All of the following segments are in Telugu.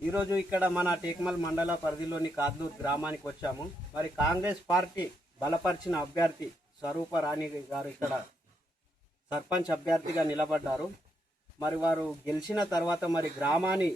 ఈరోజు ఇక్కడ మన టేక్మల్ మండల పరిధిలోని కాద్లూరు గ్రామానికి వచ్చాము. మరి కాంగ్రెస్ పార్టీ బలపరిచిన అభ్యర్థి స్వరూప రాణి గారు ఇక్కడ సర్పంచ్ అభ్యర్థిగా నిలబడ్డారు. మరి వారు గెలిచిన తర్వాత మరి గ్రామాన్ని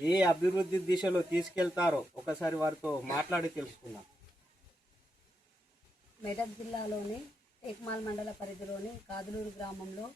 ఏ అభివృద్ధి దిశలో తీసుకెళ్తారో ఒకసారి వారితో మాట్లాడి తెలుసుకుందాం. మెదక్ జిల్లాలోని టేక్మాల్ మండల పరిధిలోని కాదులూరు గ్రామంలో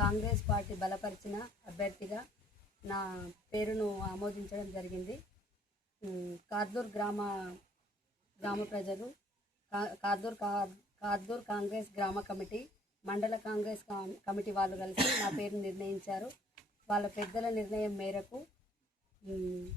కాంగ్రెస్ పార్టీ బలపరిచిన అభ్యర్థిగా నా పేరును ఆమోదించడం జరిగింది. కాద్లూరు గ్రామ ప్రజలు కాద్లూరు కాంగ్రెస్ గ్రామ కమిటీ, మండల కాంగ్రెస్ కమిటీ వాళ్ళు కలిసి నా పేరు నిర్ణయించారు. వాళ్ళ పెద్దల నిర్ణయం మేరకు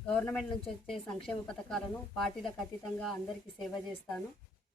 గవర్నమెంట్ నుంచి వచ్చే సంక్షేమ పథకాలను పార్టీలకు అతీతంగా అందరికీ సేవ చేస్తాను.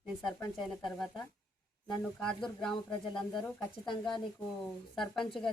నేను సర్పంచ్ అయిన తర్వాత నన్ను కాద్లూరు గ్రామ ప్రజలందరూ ఖచ్చితంగా నీకు సర్పంచ్గా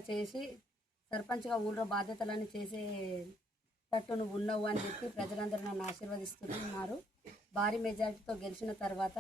ఊళ్ళో బాధ్యతలను చేసేటట్టు నువ్వు ఉన్నావు అని చెప్పి ప్రజలందరూ నన్ను ఆశీర్వదిస్తున్నారు. భారీ మెజార్టీతో గెలిచిన తర్వాత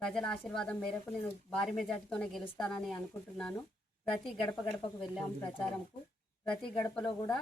ప్రజల ఆశీర్వాదం మేరకు నేను భారీ మెజార్టీతోనే గెలుస్తానని అనుకుంటున్నాను. ప్రతి గడప గడపకు వెళ్ళాము ప్రచారంకు. ప్రతి గడపలో కూడా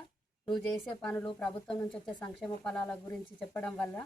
నువ్వు చేసే పనులు, ప్రభుత్వం నుంచి వచ్చే సంక్షేమ ఫలాల గురించి చెప్పడం వల్ల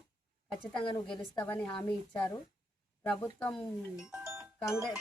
ఖచ్చితంగా నువ్వు గెలుస్తావని హామీ ఇచ్చారు.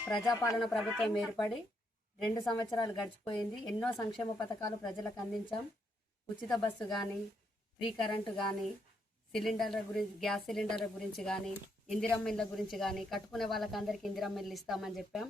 ప్రజాపాలన ప్రభుత్వం ఏర్పడి 2 సంవత్సరాలు గడిచిపోయింది. ఎన్నో సంక్షేమ పథకాలు ప్రజలకు అందించాం. ఉచిత బస్సు కానీ, ఫ్రీ కరెంటు కానీ, గ్యాస్ సిలిండర్ల గురించి కానీ, ఇందిరమ్మ ఇళ్ళ గురించి కానీ, కట్టుకునే వాళ్ళకి అందరికీ ఇందిరమ్మ ఇల్లు ఇస్తామని చెప్పాం.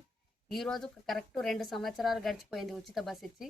ఈరోజు కరెక్ట్ 2 సంవత్సరాలు గడిచిపోయింది ఉచిత బస్సు ఇచ్చి.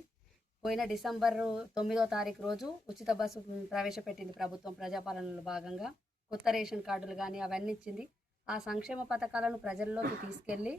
పోయిన డిసెంబర్ 9వ తారీఖు రోజు ఉచిత బస్సు ప్రవేశపెట్టింది ప్రభుత్వం. ప్రజాపాలనలో భాగంగా కొత్త రేషన్ కార్డులు కానీ అవన్నీ ఇచ్చింది. ఆ సంక్షేమ పథకాలను ప్రజల్లోకి తీసుకెళ్ళి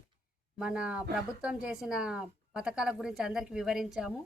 మన ప్రభుత్వం చేసిన పథకాల గురించి అందరికీ వివరించాము.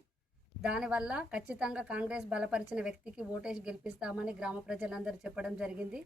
దానివల్ల ఖచ్చితంగా కాంగ్రెస్ బలపరిచిన వ్యక్తికి ఓటేసి గెలిపిస్తామని గ్రామ ప్రజలందరూ చెప్పడం జరిగింది.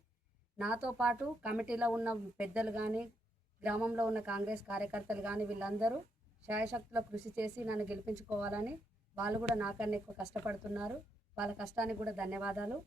నాతో పాటు కమిటీలో ఉన్న పెద్దలు కానీ, గ్రామంలో ఉన్న కాంగ్రెస్ కార్యకర్తలు కానీ వీళ్ళందరూ శాయశక్తిలో కృషి చేసి నన్ను గెలిపించుకోవాలని వాళ్ళు కూడా నాకన్నా ఎక్కువ కష్టపడుతున్నారు. వాళ్ళ కష్టానికి కూడా ధన్యవాదాలు.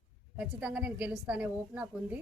ఖచ్చితంగా నేను గెలుస్తానే ఓపు నాకు ఉంది.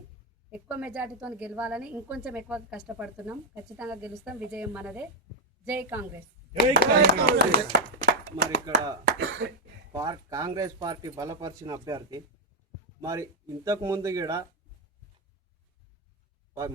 ఎక్కువ మెజార్టీతో గెలవాలని ఇంకొంచెం ఎక్కువ కష్టపడుతున్నాం. ఖచ్చితంగా గెలుస్తాం. విజయం మనదే. జై కాంగ్రెస్. మరి ఇక్కడ కాంగ్రెస్ పార్టీ బలపరిచిన అభ్యర్థి మరి ఇంతకు ముందు కూడా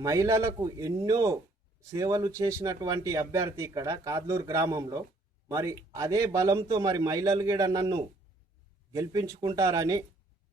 మహిళలకు ఎన్నో సేవలు చేసినటువంటి అభ్యర్థి ఇక్కడ కాద్లూరు గ్రామంలో. మరి అదే బలంతో మరి మహిళలు కూడా నన్ను గెలిపించుకుంటారని,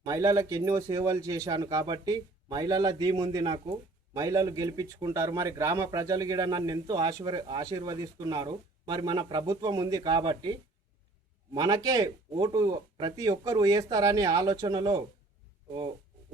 మహిళలకు ఎన్నో సేవలు చేశాను కాబట్టి మహిళల ధీముంది నాకు, మహిళలు గెలిపించుకుంటారు. మరి గ్రామ ప్రజలు కూడా నన్ను ఎంతో ఆశీర్వదిస్తున్నారు. మరి మన ప్రభుత్వం ఉంది కాబట్టి మనకే ఓటు ప్రతి ఒక్కరూ వేస్తారనే ఆలోచనలో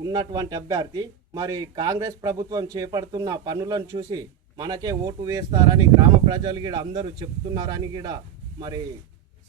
ఉన్నటువంటి అభ్యర్థి మరి కాంగ్రెస్ ప్రభుత్వం చేపడుతున్న పనులను చూసి మనకే ఓటు వేస్తారని గ్రామ ప్రజలు కూడా అందరూ చెప్తున్నారని కూడా మరి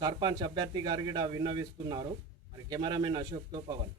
సర్పంచ్ అభ్యర్థి గారు కూడా విన్నవిస్తున్నారు. మరి కెమెరామెన్ అశోక్తో పవన్.